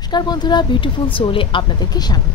নমস্কার বন্ধুরা, বিউটিফুল সোলে আপনাদেরকে স্বাগত।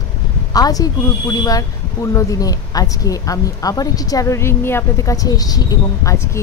আজ এই গুরু পূর্ণিমার পূর্ণ দিনে আজকে আমি আবার একটি ট্যারো রিডিং নিয়ে আপনাদের কাছে এসেছি এবং আজকে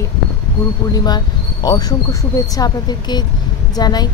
গুরু পূর্ণিমার অসংখ্য শুভেচ্ছা আপনাদেরকে জানাই।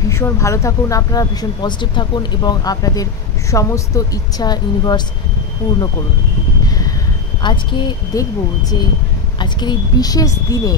ভীষণ ভালো থাকুন আপনারা, ভীষণ পজিটিভ থাকুন এবং আপনাদের সমস্ত ইচ্ছা ইউনিভার্স পূর্ণ করুন। আজকে দেখব যে আজকের এই বিশেষ দিনে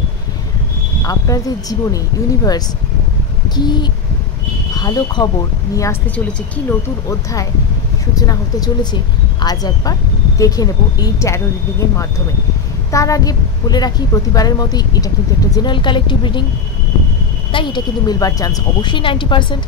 আপনাদের জীবনে ইউনিভার্স কি ভালো খবর নিয়ে আসতে চলেছে, কি নতুন অধ্যায় সূচনা হতে চলেছে আজ একবার দেখে নেব এই ট্যারো রিডিংয়ের মাধ্যমে। তার আগে বলে রাখি, প্রতিবারের মতোই এটা কিন্তু একটা জেনারেল কালেকটিভ রিডিং, তাই এটা কিন্তু মিলবার চান্স অবশ্যই 90%।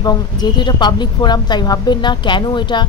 এবং যেহেতু এটা পাবলিক ফোরাম, তাই ভাববেন না কেন এটা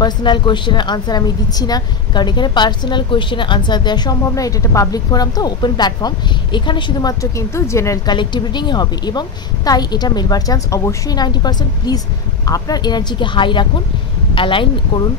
পার্সোনাল কোয়েশ্চেনের আনসার আমি দিচ্ছি না, কারণ এখানে পার্সোনাল কোয়েশ্চেনের আনসার দেওয়া সম্ভব নয়। এটা একটা পাবলিক ফোরাম, তো ওপেন প্ল্যাটফর্ম, এখানে শুধুমাত্র কিন্তু জেনারেল কালেকটিভ রিডিংই হবে এবং তাই এটা মিলবার চান্স অবশ্যই 90%। প্লিজ আপনার এনার্জিকে হাই রাখুন, অ্যালাইন করুন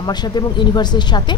আমার সাথে এবং ইউনিভার্সের সাথে,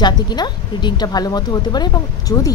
যাতে কিনা রিডিংটা ভালো মতো হতে পারে। এবং যদি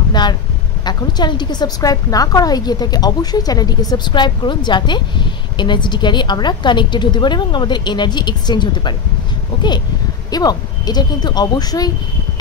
আপনার এখনও চ্যানেলটিকে সাবস্ক্রাইব না করা হয়ে গিয়ে থাকে, অবশ্যই চ্যানেলটিকে সাবস্ক্রাইব করুন, যাতে এনার্জেটিক্যালি আমরা কানেক্টেড হতে পারি এবং আমাদের এনার্জি এক্সচেঞ্জ হতে পারে। ওকে, এবং এটা কিন্তু অবশ্যই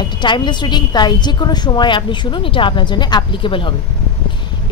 একটা টাইমলেস রিডিং, তাই যে কোনো সময় আপনি শুনুন, এটা আপনার জন্য অ্যাপ্লিকেবল হবে।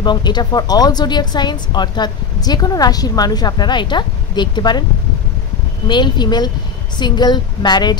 এবং এটা ফর অল জোডিয়াক সাইন্স, অর্থাৎ যে কোনো রাশির মানুষ আপনারা এটা দেখতে পারেন। মেল, ফিমেল, সিঙ্গেল, ম্যারিড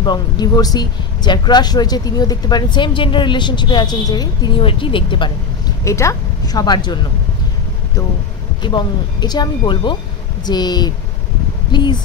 এবং ডিভোর্সি, যার ক্রাশ রয়েছে তিনিও দেখতে পারেন। সেম জেন্ডার রিলেশনশিপে আছেন যে তিনিও এটি দেখতে পারেন। এটা সবার জন্য। তো এবং এটা আমি বলবো যে প্লিজ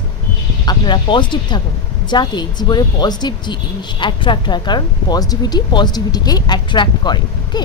আপনারা পজিটিভ থাকুন, যাতে জীবনে পজিটিভ জিনিস অ্যাট্রাক্ট হয়, কারণ পজিটিভিটিকেই অ্যাট্রাক্ট করে। ওকে,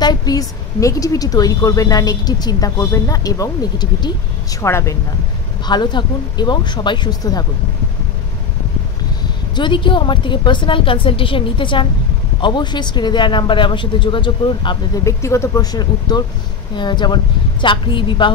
তাই প্লিজ নেগেটিভিটি তৈরি করবেন না, নেগেটিভ চিন্তা করবেন না এবং নেগেটিভিটি ছড়াবেন না। ভালো থাকুন এবং সবাই সুস্থ থাকুন। যদি কেউ আমার থেকে পার্সোনাল কনসালটেশন নিতে চান, অবশ্যই স্ক্রিনে দেওয়া নাম্বারে আমার সাথে যোগাযোগ করুন। আপনাদের ব্যক্তিগত প্রশ্নের উত্তর, যেমন চাকরি, বিবাহ,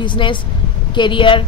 বিজনেস, কেরিয়ার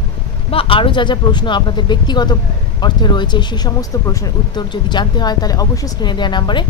বা আরও যা যা প্রশ্ন আপনাদের ব্যক্তিগত অর্থে রয়েছে, সেই সমস্ত প্রশ্নের উত্তর যদি জানতে হয়, তাহলে অবশ্যই স্ক্রিনে দেওয়া নাম্বারে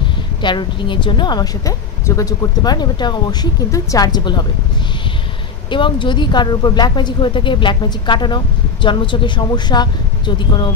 ট্যারো রিডিংয়ের জন্য আমার সাথে যোগাযোগ করতে পারেন। এটা অবশ্যই কিন্তু চার্জেবল হবে। এবং যদি কারোর উপর ব্ল্যাক ম্যাজিক হয়ে থাকে, ব্ল্যাক ম্যাজিক কাটানো, জন্মছকের সমস্যা, যদি কোনো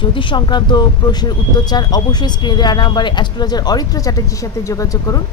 জ্যোতিষ সংক্রান্ত প্রশ্নের উত্তর চান, অবশ্যই স্ক্রিনে দেওয়া নাম্বারে অ্যাস্ট্রোলজার অরিত্র চ্যাটার্জির সাথে যোগাযোগ করুন।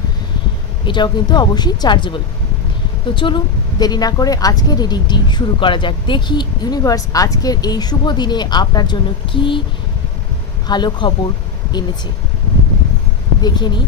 এটাও কিন্তু অবশ্যই চার্জেবল। তো চলুন দেরি না করে আজকের রিডিংটি শুরু করা যাক। দেখি ইউনিভার্স আজকের এই শুভ দিনে আপনার জন্য কি ভালো খবর এনেছে, দেখে নিই।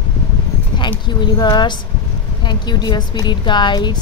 Thank you universe, thank you dear spirit guides,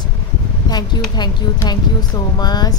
thank you so much,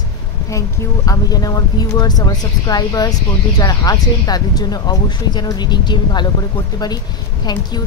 thank you. আমি যেন আমার ভিউয়ার্স, আমার সাবস্ক্রাইবার্স, বন্ধু যারা আছেন তাদের জন্য অবশ্যই যেন রিডিংটি আমি ভালো করে করতে পারি। Thank you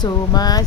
so much,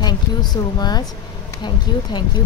thank you so much, thank you.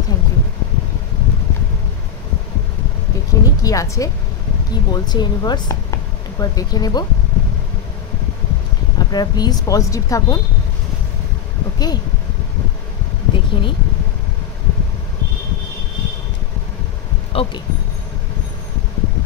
দেখে নিই কী আছে, কি বলছে ইউনিভার্স, একবার দেখে নেব। আপনারা প্লিজ পজিটিভ থাকুন। ওকে, দেখে নিই। ওকে,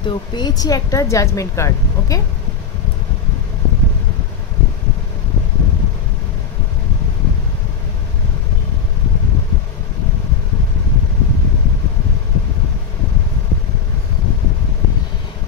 তো পেয়েছি একটা জাজমেন্ট কার্ড। ওকে,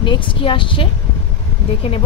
নেক্সট কি আসছে দেখে নেব।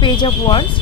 Page of wands,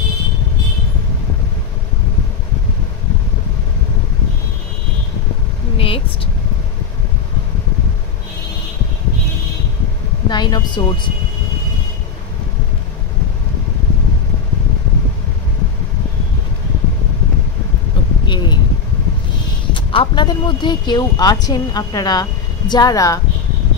next nine of swords, okay. আপনাদের মধ্যে কেউ আছেন আপনারা যারা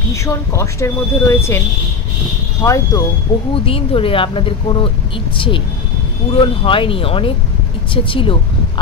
ভীষণ কষ্টের মধ্যে রয়েছেন, হয়তো বহুদিন ধরে আপনাদের কোনো ইচ্ছে পূরণ হয়নি, অনেক ইচ্ছে ছিল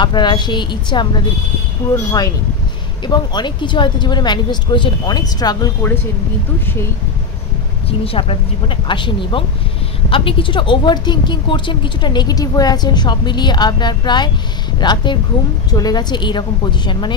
আপনারা, সেই ইচ্ছা আপনাদের পূরণ হয়নি এবং অনেক কিছু হয়তো জীবনে ম্যানিফেস্ট করেছেন, অনেক স্ট্রাগল করেছেন, কিন্তু সেই জিনিস আপনাদের জীবনে আসেনি এবং আপনি কিছুটা ওভার থিঙ্কিং করছেন, কিছুটা নেগেটিভ হয়ে আছেন। সব মিলিয়ে আপনার প্রায় রাতের ঘুম চলে গেছে এইরকম পজিশন। মানে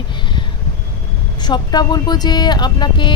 সবটা বলবো যে আপনাকে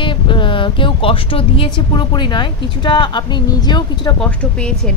কেউ কষ্ট দিয়েছে পুরোপুরি নয়, কিছুটা আপনি নিজেও কিছুটা কষ্ট পেয়েছেন,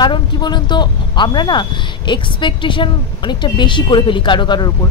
কারণ কি বলুন তো, আমরা না এক্সপেকটেশন অনেকটা বেশি করে ফেলি কারোর উপর।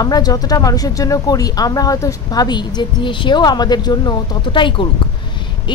আমরা যতটা মানুষের জন্য করি, আমরা হয়তো ভাবি যে সেও আমাদের জন্য ততটাই করুক।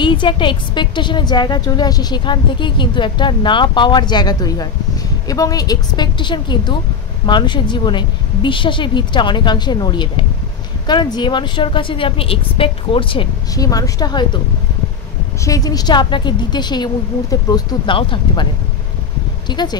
এই যে একটা এক্সপেকটেশনের জায়গা চলে আসে, সেখান থেকেই কিন্তু একটা না পাওয়ার জায়গা তৈরি হয়। এবং এই এক্সপেকটেশন কিন্তু মানুষের জীবনে বিশ্বাসের ভিতটা অনেকাংশে নড়িয়ে দেয়। কারণ যে মানুষটার কাছে যে আপনি এক্সপেক্ট করছেন, সেই মানুষটা হয়তো সেই জিনিসটা আপনাকে দিতে সেই মুহূর্তে প্রস্তুত নাও থাকতে পারে। ঠিক আছে,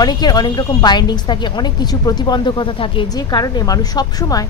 অনেকের অনেক রকম বাইন্ডিংস থাকে, অনেক কিছু প্রতিবন্ধকতা থাকে, যে কারণে মানুষ সবসময়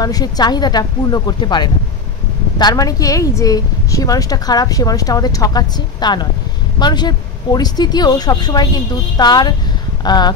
মানুষের চাহিদাটা পূর্ণ করতে পারে না। তার মানে কি এই যে সেই মানুষটা খারাপ, সে মানুষটা আমাদের ঠকাচ্ছে, তা নয়। মানুষের পরিস্থিতিও সবসময় কিন্তু তার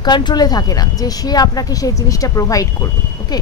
কন্ট্রোলে থাকে না যে সে আপনাকে সেই জিনিসটা প্রোভাইড করবে। ওকে,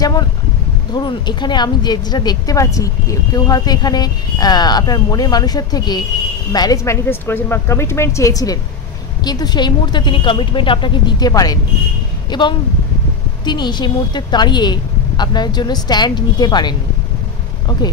যেমন ধরুন এখানে আমি যেটা দেখতে পাচ্ছি, কেউ হয়তো এখানে আপনার মনের মানুষের থেকে ম্যারেজ ম্যানিফেস্ট করেছেন বা কমিটমেন্ট চেয়েছিলেন, কিন্তু সেই মুহূর্তে তিনি কমিটমেন্ট আপনাকে দিতে পারেন এবং তিনি সেই মুহূর্তে দাঁড়িয়ে আপনার জন্য স্ট্যান্ড নিতে পারেননি। ওকে,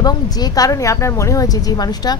এবং যে কারণে আপনার মনে হয়েছে যে মানুষটা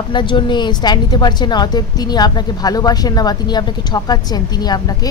আপনার জন্য স্ট্যান্ড নিতে পারছে না, অতএব তিনি আপনাকে ভালোবাসেন না বা তিনি আপনাকে ঠকাচ্ছেন, তিনি আপনাকে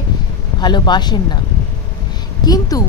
ভালোবাসেন না। কিন্তু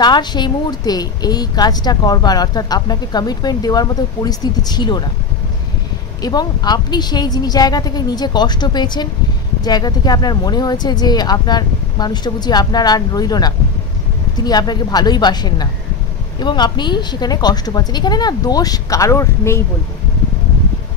তার সেই মুহূর্তে এই কাজটা করবার, অর্থাৎ আপনাকে কমিটমেন্ট দেওয়ার মতো পরিস্থিতি ছিল না, এবং আপনি সেই জায়গা থেকে নিজে কষ্ট পেয়েছেন, জায়গা থেকে আপনার মনে হয়েছে যে আপনার মানুষটা বুঝি আপনার আর রইল না, তিনি আপনাকে ভালোই বাসেন না, এবং আপনি সেখানে কষ্ট পাচ্ছেন। এখানে না দোষ কারোর নেই বলবো,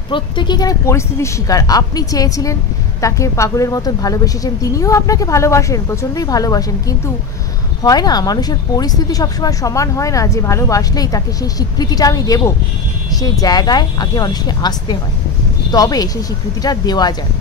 প্রত্যেকে এখানে পরিস্থিতির শিকার। আপনি চেয়েছিলেন, তাকে পাগলের মতন ভালোবেসেছেন, তিনিও আপনাকে ভালোবাসেন, প্রচণ্ডই ভালোবাসেন, কিন্তু হয় না, মানুষের পরিস্থিতি সবসময় সমান হয় না যে ভালোবাসলেই তাকে সেই স্বীকৃতিটা আমি দেব। সেই জায়গায় আগে মানুষকে আসতে হয়, তবে সেই স্বীকৃতিটা দেওয়া যায়।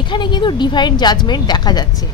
এখানে কিন্তু ডিভাইন জাজমেন্ট দেখা যাচ্ছে,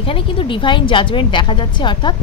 এখানে কিন্তু ডিভাইন জাজমেন্ট দেখা যাচ্ছে, অর্থাৎ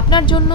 আপনার জন্য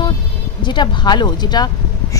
যেটা ভালো, যেটা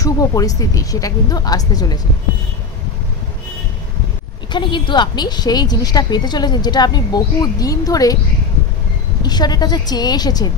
শুভ পরিস্থিতি, সেটা কিন্তু আসতে চলেছে। এখানে কিন্তু আপনি সেই জিনিসটা পেতে চলেছেন যেটা আপনি বহু দিন ধরে ঈশ্বরের কাছে চেয়ে এসেছেন,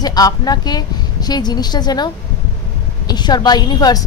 যে আপনাকে সেই জিনিসটা যেন ঈশ্বর বা ইউনিভার্স,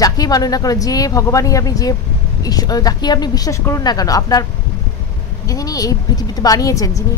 যাকেই মানুন না কেন, যে ভগবানই আপনি, যে যাকেই আপনি বিশ্বাস করুন না কেন, আপনার যিনি এই পৃথিবীতে বানিয়েছেন, যিনি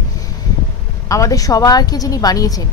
আমাদের সবাইকে যিনি বানিয়েছেন,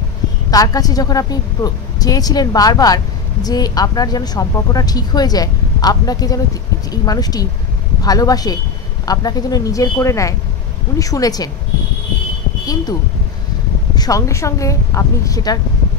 তার কাছে যখন আপনি চেয়েছিলেন বারবার যে আপনার যেন সম্পর্কটা ঠিক হয়ে যায়, আপনাকে যেন এই মানুষটি ভালোবাসে, আপনাকে যেন নিজের করে নেয়, উনি শুনেছেন। কিন্তু সঙ্গে সঙ্গে আপনি সেটা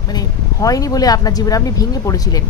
মানে হয়নি বলে আপনার জীবনে আপনি ভেঙে পড়েছিলেন,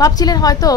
ভাবছিলেন হয়তো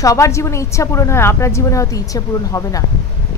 সবার জীবনে ইচ্ছা পূরণ হয়, আপনার জীবনে হয়তো ইচ্ছা পূরণ হবে না,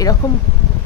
এরকম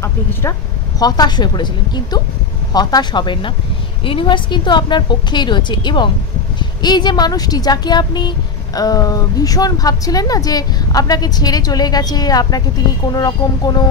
আপনি কিছুটা হতাশ হয়ে পড়েছিলেন। কিন্তু হতাশ হবেন না, ইউনিভার্স কিন্তু আপনার পক্ষেই রয়েছে। এবং এই যে মানুষটি, যাকে আপনি ভীষণ ভাবছিলেন না যে আপনাকে ছেড়ে চলে গেছে, আপনাকে তিনি কোনো রকম কোনো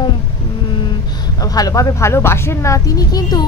ভালোভাবে ভালোবাসেন না, তিনি কিন্তু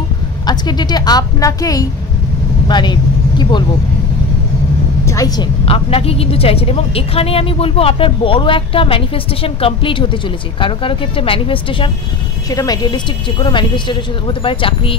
আজকের ডেটে আপনাকেই মানে কি বলবো চাইছেন, আপনাকেই কিন্তু চাইছেন। এবং এখানে আমি বলবো আপনার বড় একটা ম্যানিফেস্টেশন কমপ্লিট হতে চলেছে। কারো কারো ক্ষেত্রে ম্যানিফেস্টেশন, সেটা ম্যাটেরিয়ালিস্টিক যে কোনো ম্যানিফেস্টেশন হতে পারে, চাকরি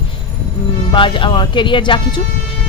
বা কেরিয়ার, যা কিছু।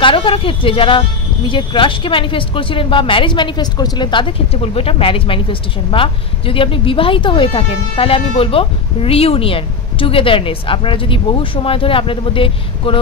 কারো কারো ক্ষেত্রে যারা নিজের ক্রাশকে ম্যানিফেস্ট করছিলেন বা ম্যারেজ ম্যানিফেস্ট করছিলেন, তাদের ক্ষেত্রে বলবো এটা ম্যারেজ ম্যানিফেস্টেশন। বা যদি আপনি বিবাহিত হয়ে থাকেন, তাহলে আমি বলবো রিইউনিয়ন, টুগেদারনেস। আপনারা যদি বহু সময় ধরে আপনাদের মধ্যে কোনো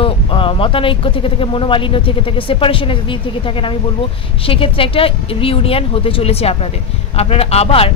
মতানৈক্য থেকে থাকে, মনোমালিন্য থেকে থাকে, সেপারেশনে যদি থেকে থাকেন, আমি বলবো সেক্ষেত্রে একটা রিইউনিয়ন হতে চলেছে আপনাদের। আপনারা আবার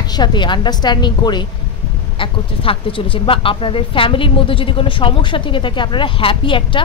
একসাথে আন্ডারস্ট্যান্ডিং করে একত্রে থাকতে চলেছেন। বা আপনাদের ফ্যামিলির মধ্যে যদি কোনো সমস্যা থেকে থাকে, আপনারা হ্যাপি একটা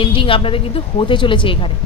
এন্ডিং আপনাদের কিন্তু হতে চলেছে। এখানে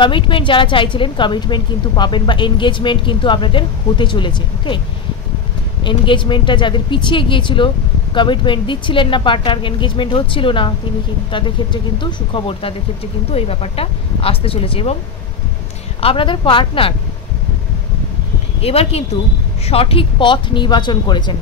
কমিটমেন্ট যারা চাইছিলেন, কমিটমেন্ট কিন্তু পাবেন, বা এনগেজমেন্ট কিন্তু আপনাদের হতে চলেছে। ওকে, এনগেজমেন্টটা যাদের পিছিয়ে গিয়েছিল, কমিটমেন্ট দিচ্ছিলেন না পার্টনার, এনগেজমেন্ট হচ্ছিল না, তিনি তাদের ক্ষেত্রে কিন্তু সুখবর, তাদের ক্ষেত্রে কিন্তু এই ব্যাপারটা আসতে চলেছে। এবং আপনাদের পার্টনার এবার কিন্তু সঠিক পথ নির্বাচন করেছেন,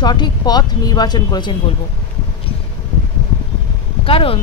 সঠিক পথ নির্বাচন করেছেন বলবো। কারণ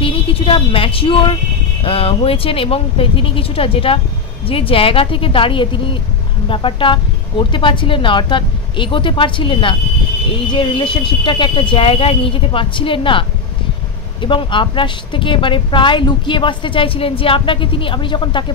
তিনি কিছুটা ম্যাচিওর হয়েছেন, এবং তিনি কিছুটা যে জায়গা থেকে দাঁড়িয়ে তিনি ব্যাপারটা করতে পারছিলেন না, অর্থাৎ এগোতে পারছিলেন না, এই যে রিলেশনশিপটাকে একটা জায়গায় নিয়ে যেতে পারছিলেন না, এবং আপনার থেকে মানে প্রায় লুকিয়ে বাঁচতে চাইছিলেন, যে আপনি যখন তাকে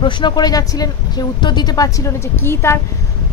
প্রশ্ন করে যাচ্ছিলেন সে উত্তর দিতে পারছিল না, যে কী তার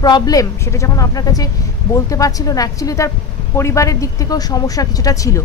প্রবলেম সেটা যখন আপনার কাছে বলতে পারছিল না। অ্যাকচুয়ালি তার পরিবারের দিক থেকেও সমস্যা কিছুটা ছিল।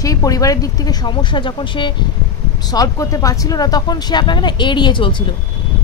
সেই পরিবারের দিক থেকে সমস্যা যখন সে সলভ করতে পারছিল না, তখন সে আপনাকে না এড়িয়ে চলছিল।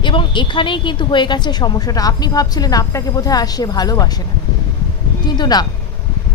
এবং এখানেই কিন্তু হয়ে গেছে সমস্যাটা। আপনি ভাবছিলেন আপনাকে বোধহয় আর সে ভালোবাসে না, কিন্তু না,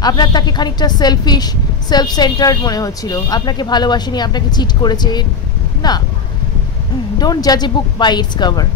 আপনার তাকে খানিকটা সেলফ সেন্টার্ড মনে হচ্ছিল। আপনাকে ভালোবাসেনি, আপনাকে চিট করেছে। না, ডোন্ট জাজ এ বুক বাই ইটস কভার।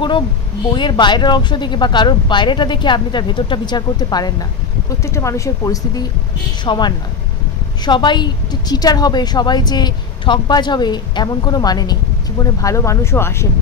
কোনো বইয়ের বাইরের অংশ দেখে বা কারোর বাইরেটা দেখে আপনি তার ভেতরটা বিচার করতে পারেন না। প্রত্যেকটা মানুষের পরিস্থিতি সমান নয়। সবাই যে চিটার হবে, সবাই যে ঠকবাজ হবে এমন কোনো মানে নেই। জীবনে ভালো মানুষও আসেন,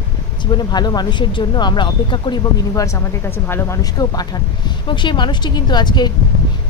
জীবনে ভালো মানুষের জন্য আমরা অপেক্ষা করি এবং ইউনিভার্স আমাদের কাছে ভালো মানুষকেও পাঠান। এবং সেই মানুষটি কিন্তু আজকে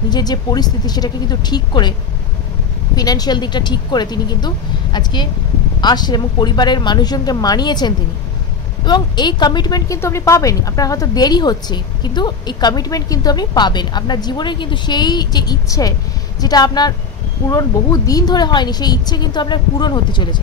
নিজের যে পরিস্থিতি সেটাকে কিন্তু ঠিক করে, ফিনান্সিয়াল দিকটা ঠিক করে তিনি কিন্তু আজকে আসছেন এবং পরিবারের মানুষজনকে মানিয়েছেন তিনি। এবং এই কমিটমেন্ট কিন্তু আপনি পাবেন। আপনার হয়তো দেরি হচ্ছে, কিন্তু এই কমিটমেন্ট কিন্তু আপনি পাবেন। আপনার জীবনে কিন্তু সেই যে ইচ্ছে, যেটা আপনার পূরণ বহু দিন ধরে হয়নি, সেই ইচ্ছে কিন্তু আপনার পূরণ হতে চলেছে।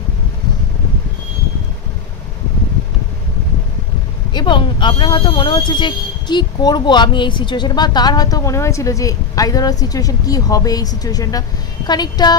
এবং আপনার হয়তো মনে হচ্ছে যে কি করব আমি এই সিচুয়েশন, বা তার হয়তো মনে হয়েছিল যে আইদার সিচুয়েশন কি হবে, এই সিচুয়েশনটা খানিকটা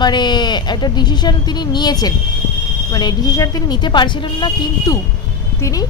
মানে একটা ডিসিশন তিনি নিয়েছেন, মানে ডিসিশন তিনি নিতে পারছিলেন না, কিন্তু তিনি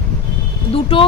দুটো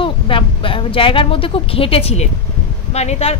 জায়গার মধ্যে খুব ঘেঁটেছিলেন। মানে তার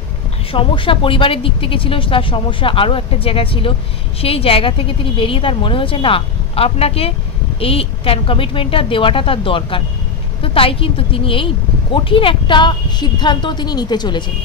সমস্যা পরিবারের দিক থেকে ছিল, তার সমস্যা আরও একটা জায়গা ছিল। সেই জায়গা থেকে তিনি বেরিয়ে তার মনে হয়েছে না, আপনাকে এই কমিটমেন্টটা দেওয়াটা তার দরকার। তো তাই কিন্তু তিনি এই কঠিন একটা সিদ্ধান্ত তিনি নিতে চলেছেন,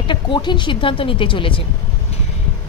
একটা কঠিন সিদ্ধান্ত নিতে চলেছেন।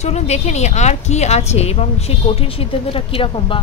চলুন দেখে নিই আর কি আছে এবং সেই কঠিন সিদ্ধান্তটা কীরকম বা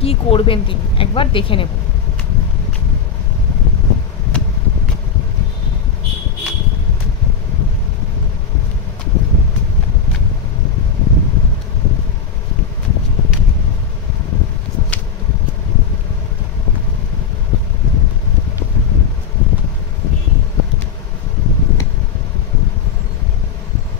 কী করবেন তিনি, একবার দেখে নেব।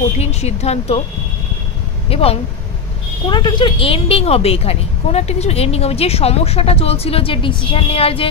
কঠিন সিদ্ধান্ত এবং কোনো একটা কিছুর এন্ডিং হবে। এখানে কোনো একটা কিছুর এন্ডিং হবে। যে সমস্যাটা চলছিল, যে ডিসিশন নেওয়ার যে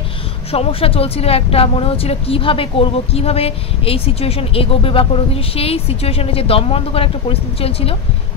সমস্যা চলছিল, একটা মনে হচ্ছিল কিভাবে করব, কিভাবে এই সিচুয়েশন এগোবে বা কোনো কিছু, সেই সিচুয়েশনে যে দম বন্ধ করা একটা পরিস্থিতি চলছিল,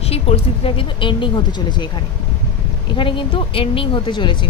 সেই পরিস্থিতিটা কিন্তু এন্ডিং হতে চলেছে। এখানে কিন্তু এন্ডিং হতে চলেছে।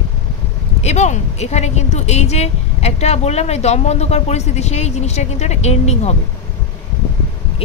এবং এখানে কিন্তু এই যে একটা বললাম না দম বন্ধ করার পরিস্থিতি, সেই জিনিসটা কিন্তু একটা এন্ডিং হবে।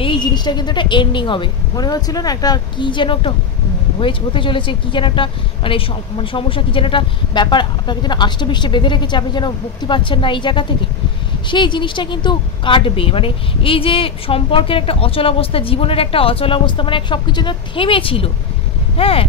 এই জিনিসটা কিন্তু একটা এন্ডিং হবে। মনে হচ্ছিল না একটা কী যেন একটা হতে চলেছে, কী যেন একটা মানে সমস্যা, কী যেন একটা ব্যাপার আপনাকে যেন আষ্টেপৃষ্টে বেঁধে রেখেছে, আপনি যেন মুক্তি পাচ্ছেন না এই জায়গা থেকে। সেই জিনিসটা কিন্তু কাটবে। মানে এই যে সম্পর্কের একটা অচল অবস্থা, জীবনের একটা অচল অবস্থা, মানে সব কিছু যেন থেমেছিল, হ্যাঁ,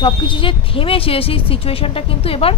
সব কিছু যে থেমেছিল, সেই সিচুয়েশনটা কিন্তু এবার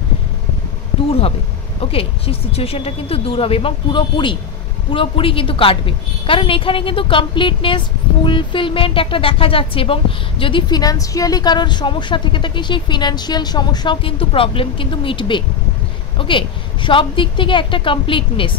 দূর হবে। ওকে, সেই সিচুয়েশনটা কিন্তু দূর হবে এবং পুরোপুরি কিন্তু কাটবে। কারণ এখানে কিন্তু কমপ্লিটনেস, ফুলফিলমেন্ট একটা দেখা যাচ্ছে। এবং যদি ফিনান্সিয়ালি কারোর সমস্যা থেকে থাকে, সেই ফিনান্সিয়াল সমস্যাও কিন্তু প্রবলেম কিন্তু মিটবে। ওকে, সব দিক থেকে একটা কমপ্লিটনেস,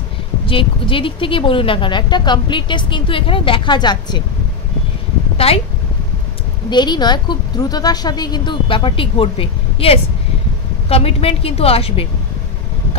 যে দিক থেকেই বলুন না কেন, একটা কমপ্লিটনেস কিন্তু এখানে দেখা যাচ্ছে। তাই দেরি নয়, খুব দ্রুততার সাথেই কিন্তু ব্যাপারটি ঘটবে। ইয়েস, কমিটমেন্ট কিন্তু আসবে।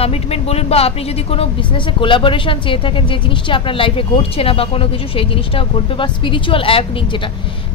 কমিটমেন্ট বলুন, বা আপনি যদি কোনো বিজনেসে কোলাবোরেশন চেয়ে থাকেন, যে জিনিসটা আপনার লাইফে ঘটছে না বা কোনো কিছু, সেই জিনিসটাও ঘটবে। বা স্পিরিচুয়াল অ্যাওয়েকনিং, যেটা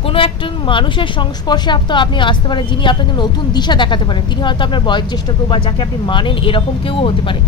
কোনো একটা মানুষের সংস্পর্শে আপনি আসতে পারেন, যিনি আপনাকে নতুন দিশা দেখাতে পারেন। তিনি হয়তো আপনার বয়োজ্যেষ্ঠ কেউ বা যাকে আপনি মানেন, এরকম কেউ হতে পারে।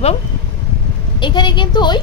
এবং এখানে কিন্তু ওই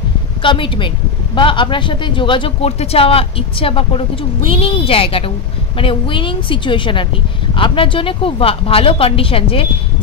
কমিটমেন্ট বা আপনার সাথে যোগাযোগ করতে চাওয়া ইচ্ছা বা কোনো কিছু উইনিং জায়গাটা, মানে উইনিং সিচুয়েশন আর কি, আপনার জন্য খুব ভালো কন্ডিশন।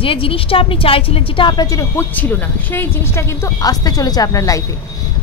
যে জিনিসটা আপনি চাইছিলেন, যেটা আপনার জন্য হচ্ছিল না, সেই জিনিসটা কিন্তু আসতে চলেছে আপনার লাইফে।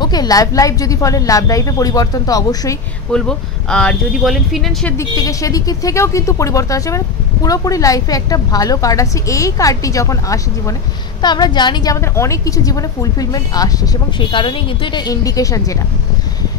ওকে, লাইফ যদি বলেন লাভ লাইফে পরিবর্তন তো অবশ্যই বলবো। আর যদি বলেন ফিনান্সিয়াল দিক থেকে, সেদিক থেকেও কিন্তু পরিবর্তন আছে। মানে পুরোপুরি লাইফে একটা ভালো কার্ড আসছে। এই কার্ডটি যখন আসে জীবনে, তো আমরা জানি যে আমাদের অনেক কিছু জীবনে ফুলফিলমেন্ট আসছে, এবং সেই কারণেই কিন্তু এটা ইন্ডিকেশন যেটা।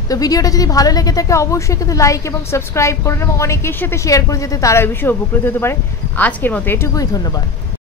তো ভিডিওটা যদি ভালো লেগে থাকে অবশ্যই কিন্তু লাইক এবং সাবস্ক্রাইব করুন এবং অনেকের সাথে শেয়ার করুন, যাতে তারা এই বিষয়ে উপকৃত হতে পারে। আজকের মতো এটুকুই, ধন্যবাদ।